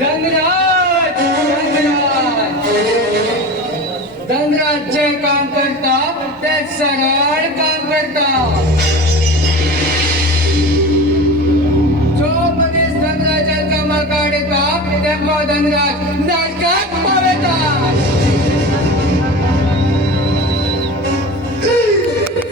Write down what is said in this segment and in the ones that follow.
धनराज धनराज धनराज जे काम करता ते सरळ काम करता. जो मनीस धनराजा कामा काढता तेव्हा धनराज नाटकात पावता.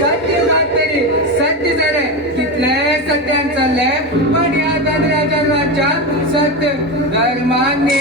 सत्य मातरी सत्य जरे कितले सत्यान चालले पण या धनराजा राज्यात सत्य धर्माने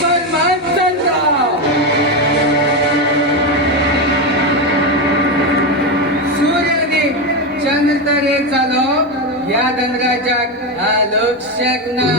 सन्मान चालता. सूर्यदीप चंद्र तरे चालो या धनराजाक आलोक शकना.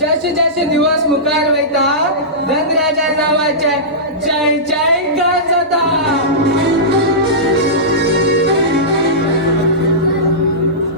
जसे जसे दिवस मुखार वयता धनराजा नावाचे जय जयकार जाता.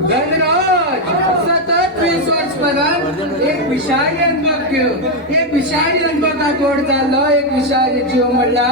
धनराज सतत 20 वर्षपर्यंत एक विषारी अनुभव घेऊ. एक विषारी अनुभव का गोड झालो. एक विषारी जीव म्हणला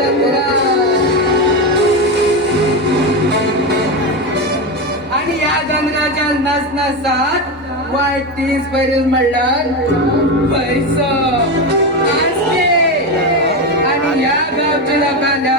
धनराज. आणि या धनराजा नसनासात वाईट तीस पैरील म्हणल्यार पैसो आणि या गावच्या लोकांना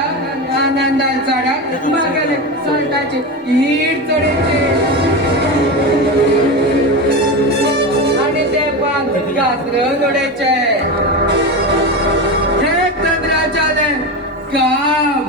आनंदान चढाक मागेले सल्टाची ईड चढायची आणि ते पान कासर जोडायचे. हे धनराजाने काम.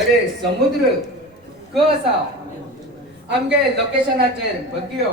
अरे समुद्र कसा आमगे लोकेशनाचेर बघयो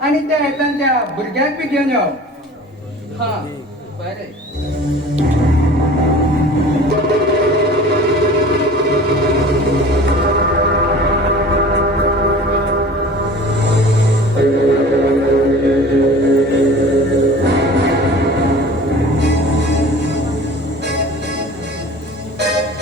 आणि त्या येतान त्या भुरग्याक बी घेऊन यो. हा बरे.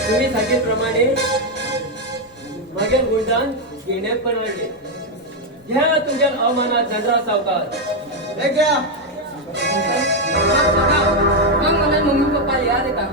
तुम्ही सांगितल्याप्रमाणे मागील गुणदान घेणे परवडले. घ्या तुमच्या अवमानात चंद्रा सावकार. हे घ्या. मग मला मम्मी पप्पा याद का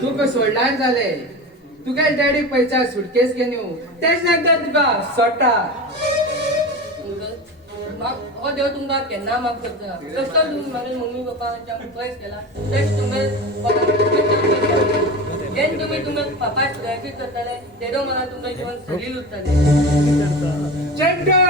तू का सोडणार झाले. तुका डॅडी पैसा सुटकेस घेऊन तेच नंतर तुका सोटा. हो देव तुमका केन्ना माफ करता. कसो तुम्ही माझ्या मम्मी पप्पाच्या पयस केला तेच जेन तुम्ही तुमच्या पापा सुरक्षीत करताले तेडो मला तुमचं जीवन सरील उरताले. चेंडू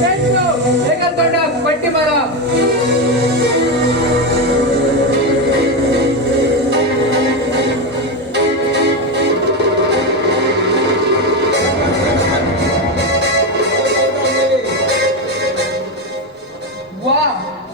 चेंडू एका तोंडाक पट्टी मारा.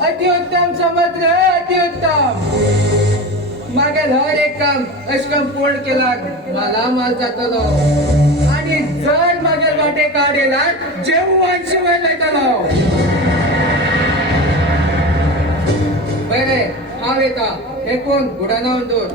अतिउत्तम समुद्र अतिउत्तम. मागेल हर एक काम अशकम पूर्ण केला मला माल जातलो आणि जर मागेल वाटे काढेला जेवण शिवाय येतलो. बरे हांव येता. हे कोण घोडाना दोन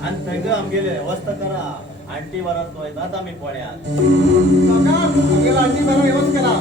आणि थंय आमगेले व्यवस्था करा. आंटी वरात वयतात आमी पोळ्यात. आमगेला आंटी बरोबर व्यवस्था करा.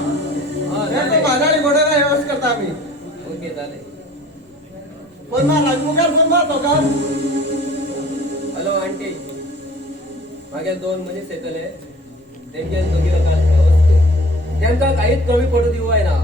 बाजारी घोड्याला व्यवस्था करता आम्ही. ओके झाले. पण मग राजमुखार जमा दोघां. Hello aunty. मागे 2 मनीस येतले तेंगे दोघी लोकांना त्यांना काहीच कमी पडू देऊ आहे ना.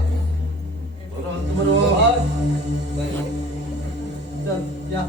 बरोबर. बरं. चल या.